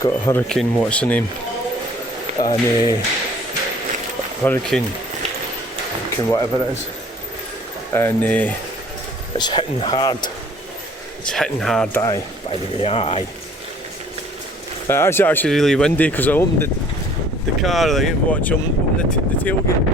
got a hurricane, what's the name? And hurricane whatever it is. And it's hitting hard. It's hitting hard, aye, by the way, aye. It's actually really windy because I opened the car, like, watch open the tailgate.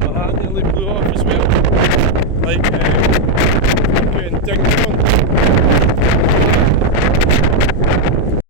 My hat nearly blew off as well. Like, getting dinged